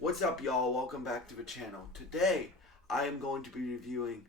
What's up, y'all? Welcome back to the channel. Today, I am going to be reviewing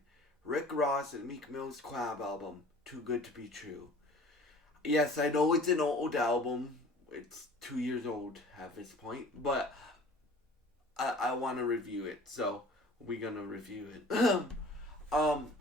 Rick Ross and Meek Mill's collab album, Too Good to Be True. Yes, I know it's an old album. It's 2 years old at this point, but I want to review it, so we're gonna review it. um,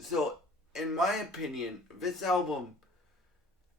so in my opinion, this album,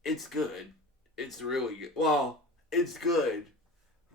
it's good. It's really good. Well, it's good.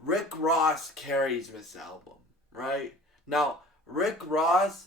Rick Ross carries this album, right? Now, Rick Ross,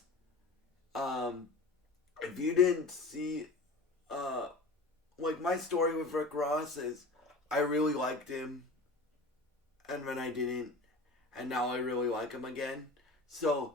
um, if you didn't see, uh, like my story with Rick Ross is I really liked him, and then I didn't, and now I really like him again. So,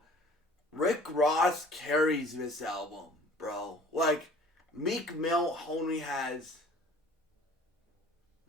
Rick Ross carries this album, bro. Like, Meek Mill only has,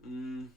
mm,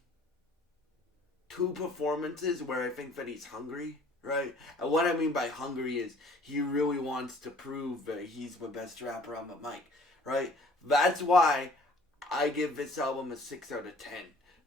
two performances where I think that he's hungry, right? And what I mean by hungry is he really wants to prove that he's the best rapper on the mic, right? That's why I give this album a 6 out of 10.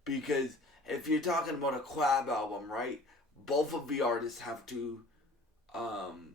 Because if you're talking about a collab album, right? Both of the artists have to um,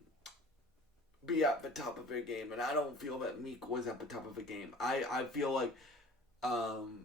be at the top of their game. And I don't feel that Meek was at the top of the game. I feel like um,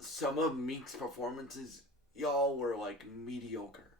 some of Meek's performances, y'all, were like mediocre,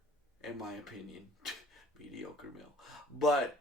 in my opinion. Mediocre Mill. But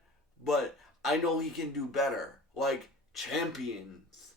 I know he can do better. Like Champions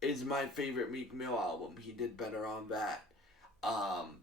is my favorite Meek Mill album. He did better on that. Um,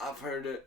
I've heard it.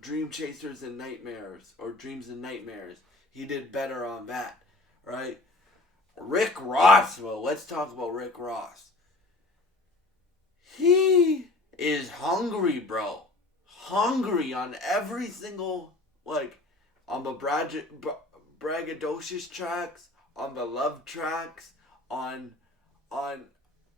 Dream Chasers and Nightmares, or Dreams and Nightmares. He did better on that, right? Rick Ross, though. Let's talk about Rick Ross. He is hungry, bro. Hungry on every single, like, on the braggadocious tracks, on the love tracks, on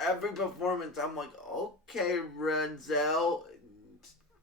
every performance. I'm like, okay, Renzel,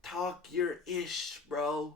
talk your ish, bro.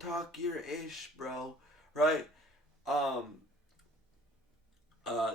Talk your ish, bro. Right?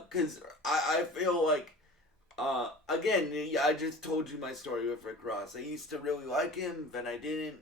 Cause I feel like again, I just told you my story with Rick Ross. I used to really like him, then I didn't,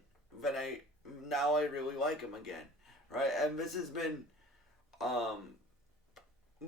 now I really like him again, right? And this has been,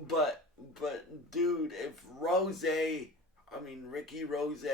but dude, if Ricky Rose,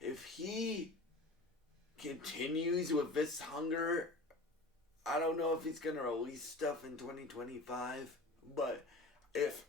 if he continues with this hunger, I don't know if he's gonna release stuff in 2025, but if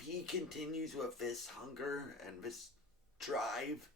he continues with this hunger and this drive,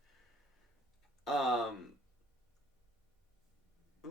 um,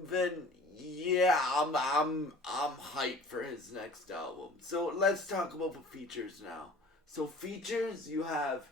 then yeah, I'm hyped for his next album. So let's talk about the features now. So features, you have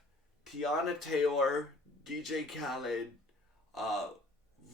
Tiana Taylor, DJ Khaled, uh,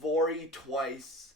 Vori twice,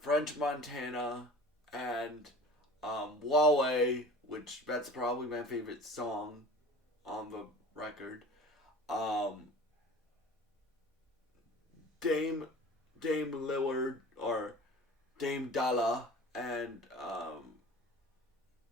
French Montana, and Wale, which that's probably my favorite song on the record. Um, Dame Lillard, or Dame Dalla, and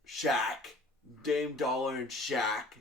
Shaq. Dame Dollar and Shaq.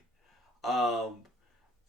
Um,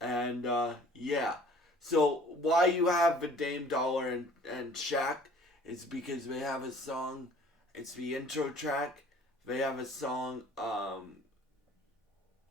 and yeah. So why you have the Dame Dollar and Shaq is because they have a song. It's the intro track. They have a song.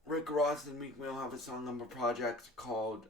Rick Ross and Meek Mill have a song on the project called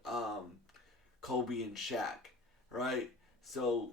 Kobe and Shaq, right? So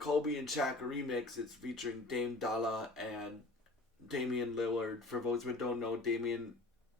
Kobe and Shaq remix. It's featuring Dame Dalla and Damian Lillard. For those who don't know, Damian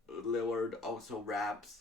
Lillard also raps,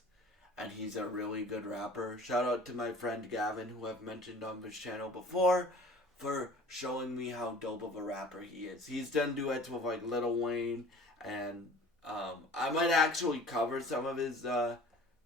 and he's a really good rapper. Shout out to my friend Gavin, who I've mentioned on this channel before, for showing me how dope of a rapper he is. He's done duets with like Lil Wayne, and I might actually cover some of his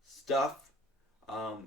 stuff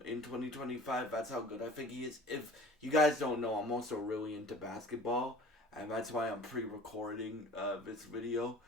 in 2025. That's how good I think he is. If you guys don't know, I'm also really into basketball, and that's why I'm pre-recording this video.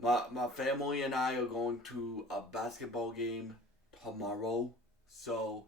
My family and I are going to a basketball game tomorrow, so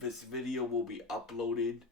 this video will be uploaded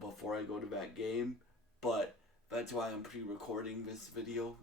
before I go to that game, but that's why I'm pre-recording this video.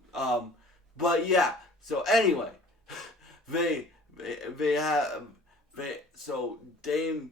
But yeah. So anyway, they have so Dame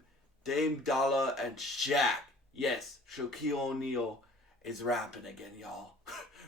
Dalla and Shaq. yes, Shaquille O'Neal is rapping again, y'all.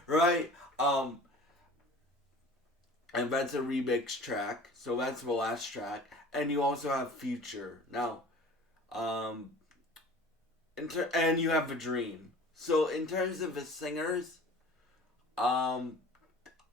Right? And that's a remix track. So that's the last track. And you also have Future. Now, um, and you have a Dream. So in terms of the singers, um,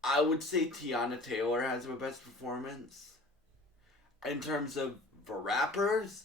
I would say Tiana Taylor has the best performance. In terms of the rappers,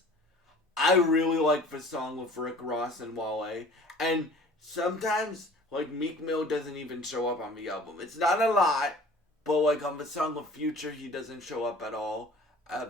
I really like the song with Rick Ross and Wale. And sometimes, like, Meek Mill doesn't even show up on the album. It's not a lot, but, like, on the song with Future, he doesn't show up at all.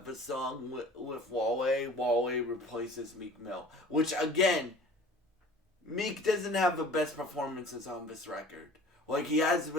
The song with Wale replaces Meek Mill. Which, again, Meek doesn't have the best performances on this record. Like, he has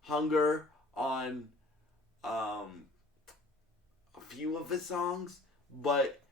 Hunger on a few of his songs, but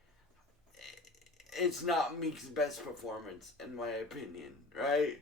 it's not Meek's best performance, in my opinion, right?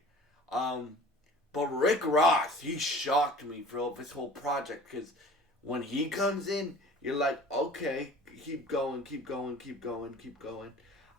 But Rick Ross, he shocked me for this whole project, because when he comes in, you're like, okay, keep going, keep going, keep going, keep going.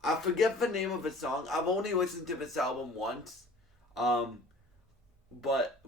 I forget the name of the song. I've only listened to this album once. But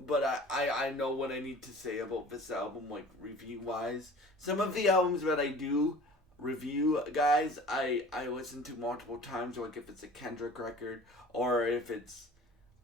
I know what I need to say about this album, like, review-wise. Some of the albums that I do review, guys, I listen to multiple times, like if it's a Kendrick record, or if it's,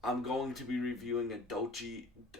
I'm going to be reviewing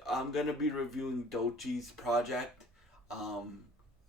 I'm going to be reviewing Doechie's project,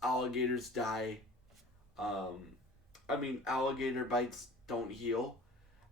Alligators Die, Alligator Bites Don't Heal,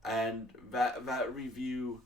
and that review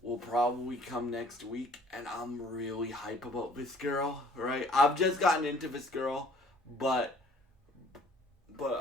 will probably come next week, and I'm really hype about this girl, right? I've just gotten into this girl, but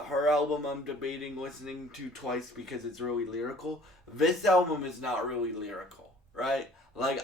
her album I'm debating listening to twice because it's really lyrical. This album is not really lyrical, right? Like,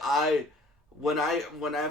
when I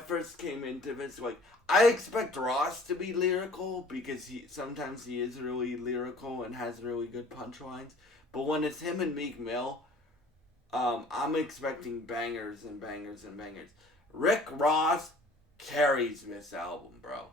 first came into this, like, I expect Ross to be lyrical because sometimes he is really lyrical and has really good punchlines. But when it's him and Meek Mill, I'm expecting bangers and bangers and bangers. Rick Ross carries this album, bro.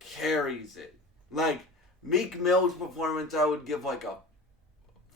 Carries it. Like, Meek Mill's performance, I would give like a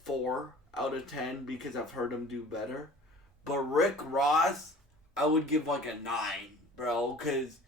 4 out of 10 because I've heard him do better. But Rick Ross, I would give like a 9, bro. Because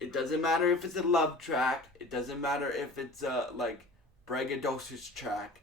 it doesn't matter if it's a love track. It doesn't matter if it's a, like, braggadocious track.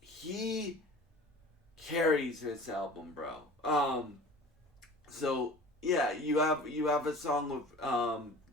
He carries this album, bro. So yeah, you have a song with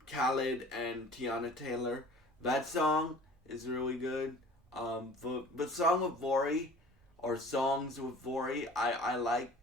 Khaled and Tiana Taylor. That song is really good. The song with Vori, or songs with Vori, I like.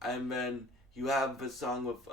And then you have the song with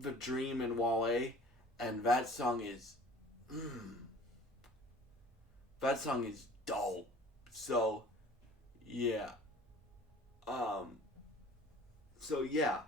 The Dream and Wale, and that song is dope. So yeah. Um so yeah.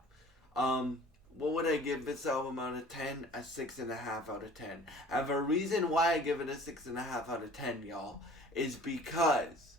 What would I give this album out of 10? A 6.5 out of 10. And the reason why I give it a 6.5 out of 10, y'all, is because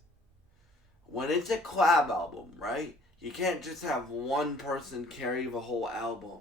when it's a collab album, right? You can't just have one person carry the whole album.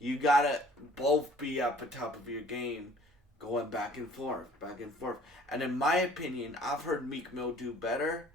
You gotta both be at the top of your game, going back and forth, back and forth. And in my opinion, I've heard Meek Mill do better,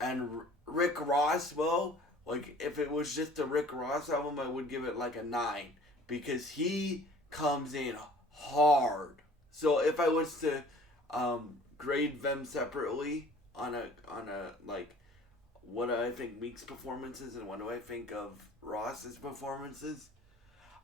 and Rick Ross, well, like, if it was just a Rick Ross album, I would give it like a 9, because he comes in hard. So if I was to grade them separately on a like, what do I think Meek's performances and what do I think of Ross's performances,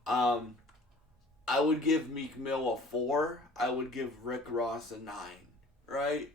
I would give Meek Mill a 4. I would give Rick Ross a 9. Right?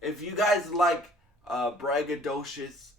If you guys like braggadocious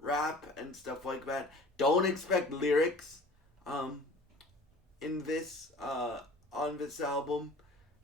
rap and stuff like that, don't expect lyrics in this on this album.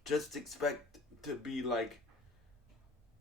Just expect to be like,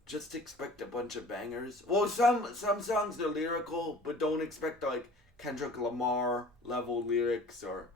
just expect a bunch of bangers. Well, some songs are lyrical, but don't expect like Kendrick Lamar level lyrics, or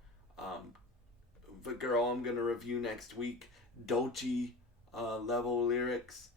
the girl I'm gonna review next week, Doechii level lyrics.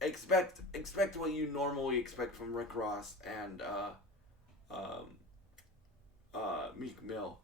Expect what you normally expect from Rick Ross and Meek Mill.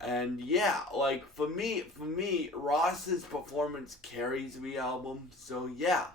And yeah, like for me, Ross's performance carries the album. So yeah,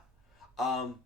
um,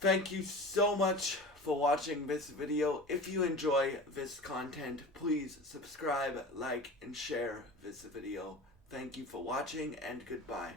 thank you so much for watching this video. If you enjoy this content, please subscribe, like, and share this video. Thank you for watching, and goodbye.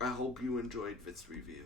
I hope you enjoyed this review.